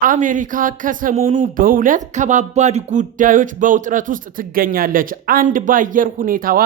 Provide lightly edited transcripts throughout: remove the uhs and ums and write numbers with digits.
አሜሪካ ከሰሞኑ በሁለት ከባባድ ጉዳዮች በውጥረት ውስጥ ትገኛለች። አንድ በአየር ሁኔታዋ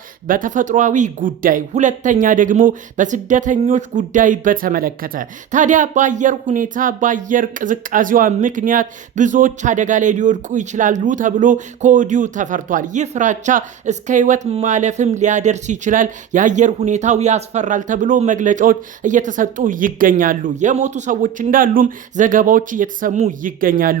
በተፈጥሯዊ ጉዳይ፣ ሁለተኛ ደግሞ በስደተኞች ጉዳይ በተመለከተ። ታዲያ በአየር ሁኔታ በአየር ቅዝቃዜዋ ምክንያት ብዙዎች አደጋ ላይ ሊወድቁ ይችላሉ ተብሎ ከወዲሁ ተፈርቷል። ይህ ፍራቻ እስከ ሕይወት ማለፍም ሊያደርስ ይችላል። የአየር ሁኔታው ያስፈራል ተብሎ መግለጫዎች እየተሰጡ ይገኛሉ። የሞቱ ሰዎች እንዳሉም ዘገባዎች እየተሰሙ ይገኛሉ።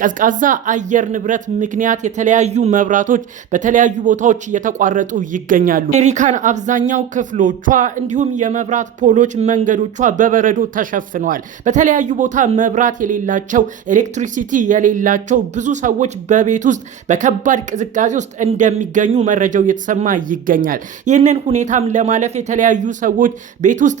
ቀዝቃዛ አየር ንብረት ምክንያት የተለያዩ መብራቶች በተለያዩ ቦታዎች እየተቋረጡ ይገኛሉ። አሜሪካን አብዛኛው ክፍሎቿ እንዲሁም የመብራት ፖሎች መንገዶቿ በበረዶ ተሸፍነዋል። በተለያዩ ቦታ መብራት የሌላቸው ኤሌክትሪሲቲ የሌላቸው ብዙ ሰዎች በቤት ውስጥ በከባድ ቅዝቃዜ ውስጥ እንደሚገኙ መረጃው እየተሰማ ይገኛል። ይህንን ሁኔታም ለማለፍ የተለያዩ ሰዎች ቤት ውስጥ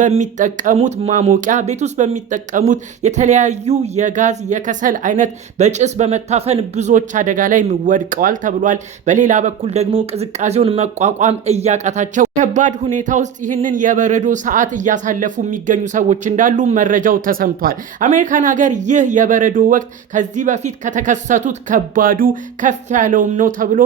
በሚጠቀሙት ማሞቂያ ቤት ውስጥ በሚጠቀሙት የተለያዩ የጋዝ የከሰል አይነት በጭስ በመታፈን ብዙዎች አደጋ ላይ ወድቀዋል ተብሏል። በሌላ በኩል ደግሞ ቅዝቃዜውን መቋቋም እያቃታቸው ከባድ ሁኔታ ውስጥ ይህንን የበረዶ ሰዓት እያሳለፉ የሚገኙ ሰዎች እንዳሉ መረጃው ተሰምቷል። አሜሪካን ሀገር ይህ የበረዶ ወቅት ከዚህ በፊት ከተከሰቱት ከባዱ ከፍ ያለውም ነው ተብሎ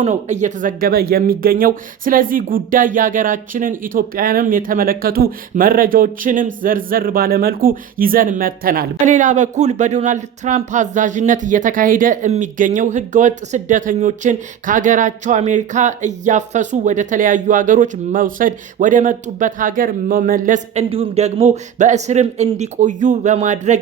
ነው እየተዘገበ የሚገኘው። ስለዚህ ጉዳይ የሀገራችንን ኢትዮጵያንም የተመለከቱ መረጃዎችንም ዘርዘር ባለመልኩ ይዘን መተናል። በሌላ በኩል በዶናልድ ትራምፕ አዛዥነት እየተካሄደ የሚገኘው ህገወጥ ስደተኞችን ከሀገራቸው አሜሪካ እያፈሱ ወደ ተለያዩ ሀገሮች መውሰድ፣ ወደ መጡበት ሀገር መመለስ እንዲሁም ደግሞ በእስርም እንዲቆዩ በማድረግ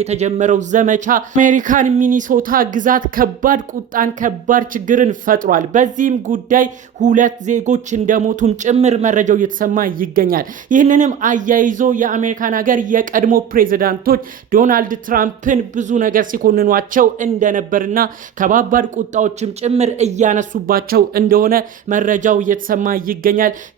የተጀመረው ዘመቻ አሜሪካን ሚኒሶታ ግዛት ከባድ ቁጣን ከባድ ችግርን ፈጥሯል። በዚህም ጉዳይ 2 ዜጎች እንደሞቱም ጭምር መረጃው እየተሰማ ይገኛል። ይህንንም አያይዞ የአሜሪካን ሀገር የቀድሞ ፕሬዝዳንቶች ዶናልድ ትራምፕን ብዙ ነገር ሲኮንኗቸው እንደነበርና ከባባድ ቁጣዎችም ጭምር እያነሱባቸው እንደሆነ መረጃው እየተሰማ ይገኛል።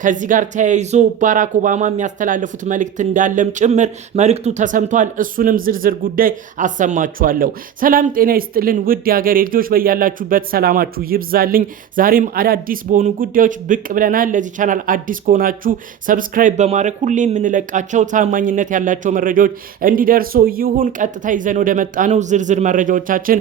ከዚህ ጋር ተያይዞ ባራክ ኦባማ የሚያስተላልፉት መልእክት እንዳለም ጭምር መልእክቱ ተሰምቷል። እሱንም ዝርዝር ጉዳይ አሰማችኋለሁ። ሰላም ጤና ይስጥልን ውድ የሀገሬ ልጆች፣ በያላችሁበት ሰላማችሁ ይብዛልኝ። ዛሬም አዳዲስ በሆኑ ጉዳዮች ብቅ ብለናል። ለዚህ ቻናል አዲስ ከሆናችሁ ሰብስክራይብ በማድረግ ሁሌ የምንለቃቸው ታማኝነት ያላቸው መረጃዎች እንዲደርሱ ይሁን። ቀጥታ ይዘን ወደ መጣ ነው ዝርዝር መረጃዎቻችን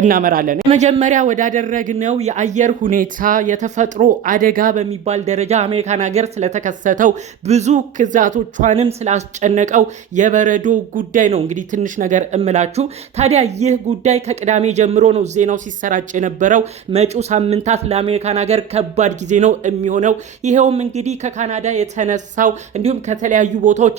እናመራለን። መጀመሪያ ወዳደረግነው የአየር ሁኔታ የተፈጥሮ አደጋ በሚባል ደረጃ አሜሪካን ሀገር ስለተከሰተው ብዙ ግዛቶቿንም ስላስጨነቀው የበረዶ ጉዳይ ነው እንግዲህ ትንሽ ነገር እምላችሁ። ታዲያ ይህ ጉዳይ ከቅዳሜ ጀምሮ ነው ዜናው ሲሰራጭ የነበረው። መጪው ሳምንታት ለአሜሪካን ሀገር ከባድ ጊዜ ነው የሚሆነው። ይሄውም እንግዲህ ከካናዳ የተነሳው እንዲሁም ከተለያዩ ቦታዎች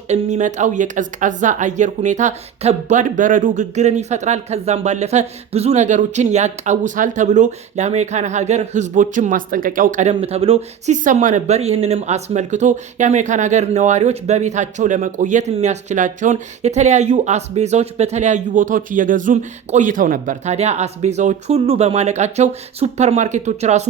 የሚመጣው የቀዝቃዛ አየር ሁኔታ ከባድ በረዶ ግግርን ይፈጥራል። ከዛም ባለፈ ብዙ ነገሮችን ያቃውሳል ተብሎ ለአሜሪካን ሀገር ህዝቦችን ማስጠንቀቂያው ቀደም ተብሎ ሲሰማ ነበር። ይህንንም አስመልክቶ የአሜሪካን ሀገር ነዋሪዎች በቤታቸው ለመቆየት የሚያስችላቸውን የተለያዩ አስቤዛዎች በተለያዩ ቦታዎች እየገዙም ቆይተው ነበር። ታዲያ አስቤዛዎች ሁሉ በማለቃቸው ሱፐርማርኬቶች ራሱ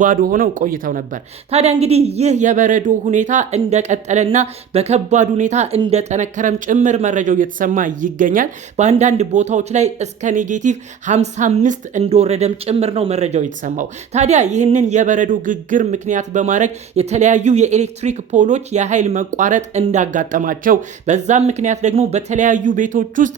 ባዶ ሆነው ቆይተው ነበር። ታዲያ እንግዲህ ይህ የበረዶ ሁኔታ እንደቀጠለና በከባድ ሁኔታ እንደጠነከረም ጭምር መረጃው እየተሰማ ይገኛል። በአንዳንድ ቦታዎች ላይ እስከ ኔጌቲቭ 55 እንደወረደም ጭምር ነው መረጃው የተሰማው። ታዲያ ይህንን የበረዶ ግግር ምክንያት በማድረግ የተለያዩ የኤሌክትሪክ ፖሎች የኃይል መቋረጥ እንዳጋጠማቸው፣ በዛም ምክንያት ደግሞ በተለያዩ ቤቶች ውስጥ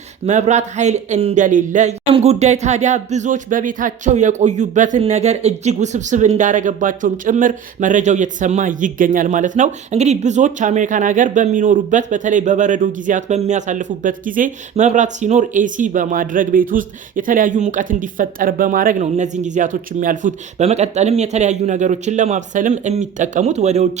መብራት ኃይል እንደሌለ፣ ይህም ጉዳይ ታዲያ ብዙዎች በቤታቸው የቆዩበትን ነገር እጅግ ውስብስብ እንዳረገባቸውም ጭምር መረጃው እየተሰማ ይገኛል ማለት ነው። እንግዲህ ብዙዎች አሜሪካን ሀገር በሚኖሩበት በተለይ በበረዶ ጊዜያት በሚያሳልፉበት ጊዜ መብራት ሲኖር ኤሲ በማድረግ ቤት ውስጥ የተለያዩ ሙቀት እንዲፈጠር በማድረግ ነው እነዚህን ጊዜያቶች የሚያልፉት። በመቀጠልም የተለያዩ ነገሮችን ለማብሰልም የሚጠቀሙት ወደ ውጪ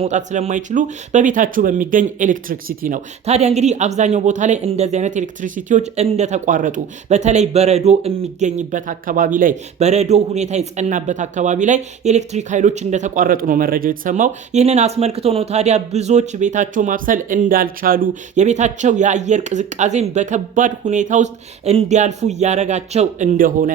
መውጣት ስለማይችሉ በቤታቸው በሚገኝ ኤሌክትሪክሲቲ ነው። ታዲያ እንግዲህ አብዛኛው ቦታ ላይ እንደዚህ አይነት ኤሌክትሪሲቲዎች እንደተቋረጡ፣ በተለይ በረዶ የሚገኝበት አካባቢ ላይ በረዶ ሁኔታ የጸናበት አካባቢ ላይ ኤሌክትሪክ ኃይሎች እንደተቋረጡ ነው መረጃው የተሰማው። ይህንን አስመልክቶ ነው ታዲያ ብዙዎች ቤታቸው ማብሰል እንዳልቻሉ፣ የቤታቸው የአየር ቅዝቃዜን በከባድ ሁኔታ ውስጥ እንዲያልፉ ያረጋቸው እንደሆነ፣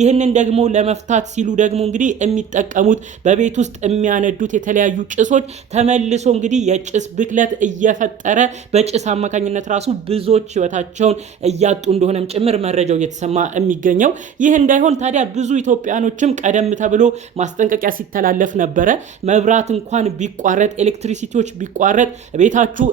ይህንን ደግሞ ለመፍታት ሲሉ ደግሞ እንግዲህ የሚጠቀሙት በቤት ውስጥ የሚያነዱት የተለያዩ ጭሶች ተመልሶ እንግዲህ የጭስ ብክለት እየፈጠረ በጭስ አማካኝነት ራሱ ብዙዎች ህይወታቸውን እያጡ እንደሆነም ጭምር መረጃው እየተሰማ የሚገኘው። ይህ እንዳይሆን ታዲያ ብዙ ኢትዮጵያኖችም ቀደም ተብሎ ማስጠንቀቂያ ሲተላለፍ ነበረ። መብራት እንኳን ቢቋረጥ፣ ኤሌክትሪሲቲዎች ቢቋረጥ ቤታችሁ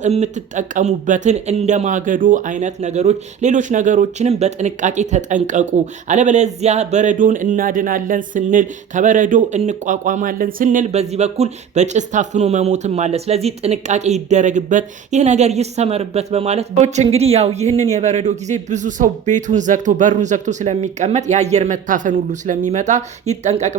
የምትጠቀሙበትን እንደማገዶ አይነት ነገሮች ሌሎች ነገሮችንም በጥንቃቄ ተጠንቀቁ፣ ተጠንቀቁ፣ አለበለዚያ በረዶን እናድናለን ስንል ከበረዶ እንቋቋማለን ስንል በዚህ በኩል በጭስ ታፍኖ መሞትም አለ። ስለዚህ ጥንቃቄ ይደረግበት፣ ይህ ነገር ይሰመርበት በማለት እንግዲህ ያው ይህንን የበረዶ ጊዜ ብዙ ሰው ቤቱን ዘግቶ በሩን ዘግቶ ስለሚቀመጥ የአየር መታፈን ሁሉ ስለሚመጣ ይጠንቀቅ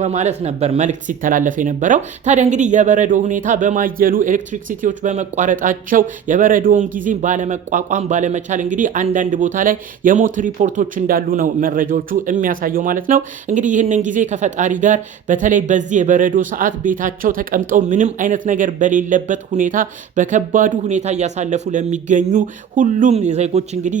በማለት ነበር መልእክት ሲተላለፍ የነበረው። ታዲያ እንግዲህ የበረዶ ሁኔታ በማየሉ ኤሌክትሪክ ሲቲዎች በመቋረጣቸው የበረዶውን ጊዜ ባለመቋቋም ባለመቻል እንግዲህ አንዳንድ ቦታ ላይ የሞት ሪፖርቶች እንዳሉ ነው መረጃዎቹ የሚያሳየው ማለት ነው። እንግዲህ ይህንን ጊዜ ከፈጣሪ ጋር በተለይ በዚህ የበረዶ ሰዓት ቤታቸው ተቀምጠው ምንም አይነት ነገር በሌለበት ሁኔታ በከባዱ ሁኔታ እያሳለፉ ለሚገኙ ሁሉም ዜጎች እንግዲህ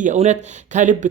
የእውነት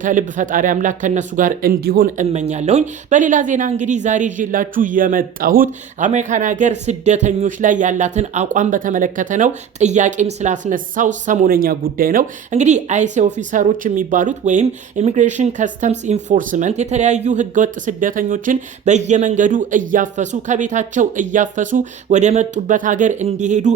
ከልብ ፈጣሪ አምላክ ከነሱ ጋር እንዲሆን እመኛለሁኝ። በሌላ ዜና እንግዲህ ዛሬ ይዤላችሁ የመጣሁት አሜሪካን ሀገር ስደተኞች ላይ ያላትን አቋም በተመለከተ ነው። ጥያቄም ስላስነሳው ሰሞነኛ ጉዳይ ነው። እንግዲህ አይሲ ኦፊሰሮች የሚባሉት ወይም ኢሚግሬሽን ከስተምስ ኢንፎርስመንት የተለያዩ ህገወጥ ስደተኞችን በየመንገዱ እያፈሱ ከቤታቸው እያፈሱ ወደ መጡበት ሀገር እንዲሄዱ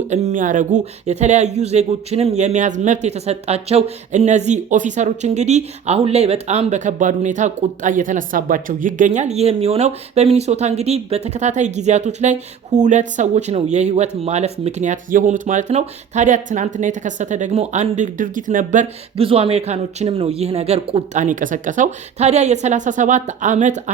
የሚያረጉ የተለያዩ ዜጎችንም የመያዝ መብት የተሰጣቸው እነዚህ ኦፊሰሮች እንግዲህ አሁን ላይ በጣም በከባድ ሁኔታ ቁጣ እየተነሳባቸው ይገኛል። ይህም የሆነው በሚኒሶታ እንግዲህ በተከታታይ ጊዜያቶች ላይ 2 ሰዎች ነው የህይወት ማለፍ ምክንያት የሆኑት ማለት ነው። ታዲያ ትናንትና የተከሰተ ደግሞ አንድ ድርጊት ነበር። ብዙ አሜሪካኖችንም ነው ይህ ነገር ቁጣን የቀሰቀሰው። ታዲያ የ37 ዓመት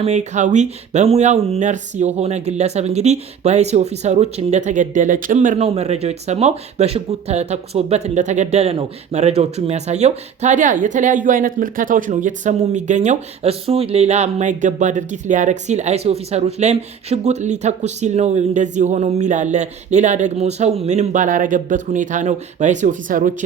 አሜሪካዊ በሙያው ነርስ የሆነ ግለሰብ እንግዲህ በአይሲ ኦፊሰሮች እንደተገደለ ጭምር ነው መረጃው የተሰማው። በሽጉጥ ተተኩሶበት እንደተገደለ ነው መረጃዎቹ የሚያሳየው። ታዲያ የተለያዩ አይነት ምልከታዎች ነው እየተሰሙ የሚገኘው። እሱ ሌላ የማይገባ ድርጊት ሊያረግ ሲል አይሲ ኦፊሰሮች ላይም ሽጉጥ ሊተኩስ ሲል ነው እንደዚህ ሆነው የሚል አለ። ሌላ ደግሞ ሰው ምንም ባላረገበት ሁኔታ ነው በአይሲ ኦፊሰሮች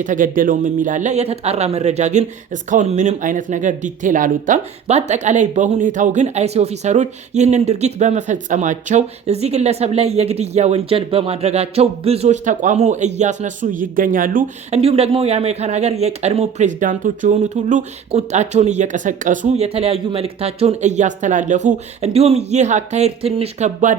የተገደለውም የሚል አለ። የተጣራ መረጃ ግን እስካሁን ምንም አይነት ነገር ዲቴል አልወጣም። በአጠቃላይ በሁኔታው ግን አይሲ ኦፊሰሮች ይህንን ድርጊት በመፈጸማቸው እዚህ ግለሰብ ላይ የግድያ ወንጀል በማድረጋቸው ብዙዎች ተቋሞ እያስነሱ ይገኛሉ። እንዲሁም ደግሞ የአሜሪካን ሀገር የቀድሞ ፕሬዝዳንቶች የሆኑት ሁሉ ቁጣቸውን እየቀሰቀሱ የተለያዩ መልእክታቸውን እያስተላለፉ እንዲሁም ይህ አካሄድ ትንሽ ከባድ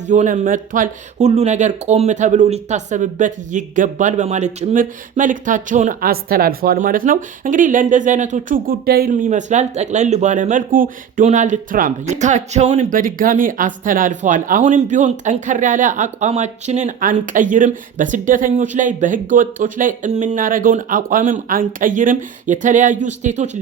እየሆነ መጥቷል፣ ሁሉ ነገር ቆም ተብሎ ሊታሰብበት ይገባል በማለት ጭምር መልእክታቸውን አስተላልፈዋል ማለት ነው። እንግዲህ ለእንደዚህ አይነቶቹ ጉዳይም ይመስላል ጠቅለል ባለመልኩ ዶናልድ ትራምፕ መልእክታቸውን በድጋሚ አስተላልፈዋል። አሁንም ቢሆን ጠንከር ያለ አቋማችንን አንቀይርም፣ በስደተኞች ላይ በህገ ወጦች ላይ የምናረገውን አቋምም አንቀይርም። የተለያዩ ስቴቶች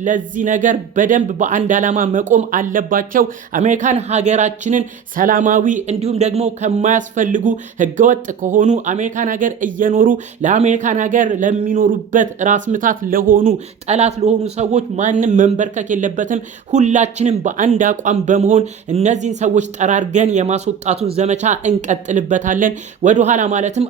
ለዚህ ነገር በደንብ በአንድ ዓላማ መቆም አለባቸው። አሜሪካን ሀገራችንን ሰላማዊ እንዲሁም ደግሞ ከማያስፈልጉ ህገወጥ ከሆኑ አሜሪካን ሀገር እየኖሩ ለአሜሪካን ሀገር ለሚኖሩበት ራስ ምታት ለሆኑ ጠላት ለሆኑ ሰዎች ማንም መንበርከክ የለበትም። ሁላችንም በአንድ አቋም በመሆን እነዚህን ሰዎች ጠራርገን የማስወጣቱን ዘመቻ እንቀጥልበታለን፣ ወደኋላ ማለትም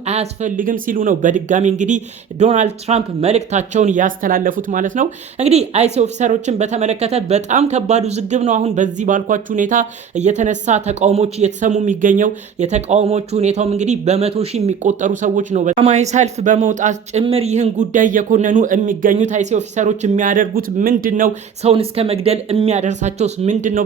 አያስፈልግም ሲሉ ነው በድጋሚ እንግዲህ ዶናልድ ትራምፕ መልእክታቸውን ያስተላለፉት ማለት ነው። እንግዲህ አይሲ ኦፊሰሮችን በተመለከተ በጣም ከባዱ ዝግብ ነው አሁን በዚህ ባልኳችሁ ሁኔታ እየተነሳ ተቃውሞች እየተሰሙ የሚገኘው። የተቃውሞቹ ሁኔታውም እንግዲህ በመቶ ሺህ የሚቆጠሩ ሰዎች ነው በሰላማዊ ሰልፍ በመውጣት ጭምር ይህን ጉዳይ እየኮነኑ የሚገኙት። አይሲ ኦፊሰሮች የሚያደርጉት ምንድነው? ሰውን እስከ መግደል የሚያደርሳቸውስ ምንድነው?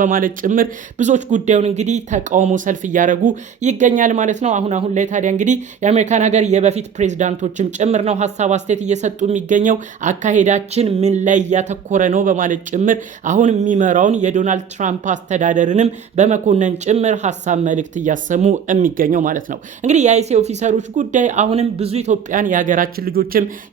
በማለት ጭምር ብዙዎች ጉዳዩን እንግዲህ ተቃውሞ ሰልፍ እያደረጉ ይገኛል ማለት ነው። አሁን ላይ ታዲያ እንግዲህ የአሜሪካን ሀገር የበፊት ፕሬዝዳንቶችም ጭምር ነው ሀሳብ አስተያየት እየሰጡ የሚገኘው። አካሄዳችን ምን ላይ ያተኮረ ነው በማለት ጭምር አሁን የሚመራውን የዶናልድ ትራምፕ አስተዳደርንም በመኮነን ጭምር ሀሳብ መልእክት እያሰሙ የሚገኘው ማለት ነው። እንግዲህ የአይሲ ኦፊሰሮች ጉዳይ አሁንም ብዙ ኢትዮጵያን የሀገራችን ልጆችም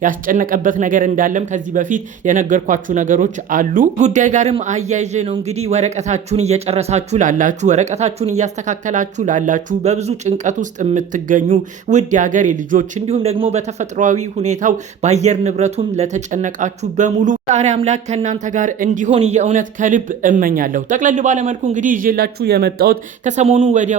ያስጨነቀበት ነገር እንዳለም ከዚህ በፊት የነገርኳችሁ ነገሮች አሉ። ጉዳይ ጋርም አያይዤ ነው እንግዲህ ወረቀታችሁን እየጨረሳችሁ ላላችሁ፣ ወረቀታችሁን እያስተካከላችሁ ላላችሁ፣ በብዙ ጭንቀት ውስጥ የምትገኙ ውድ የሀገሬ ልጆች እንዲሁም ደግሞ በተፈጥሯዊ ሁኔታው በአየር ንብረቱም ለተጨነቃችሁ በሙሉ ፈጣሪ አምላክ ከእናንተ ጋር እንዲሆን የእውነት ከልብ እመኛለሁ። ጠቅለል ባለመልኩ እንግዲህ ይዤላችሁ የመጣሁት ከሰሞኑ ወዲያ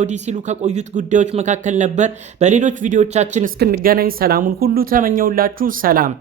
ወዲህ ሲሉ ከቆዩት ጉዳዮች መካከል ነበር። በሌሎች ቪዲዮዎቻችን እስክንገናኝ ሰላሙን ሁሉ ተመኘውላችሁ። ሰላም።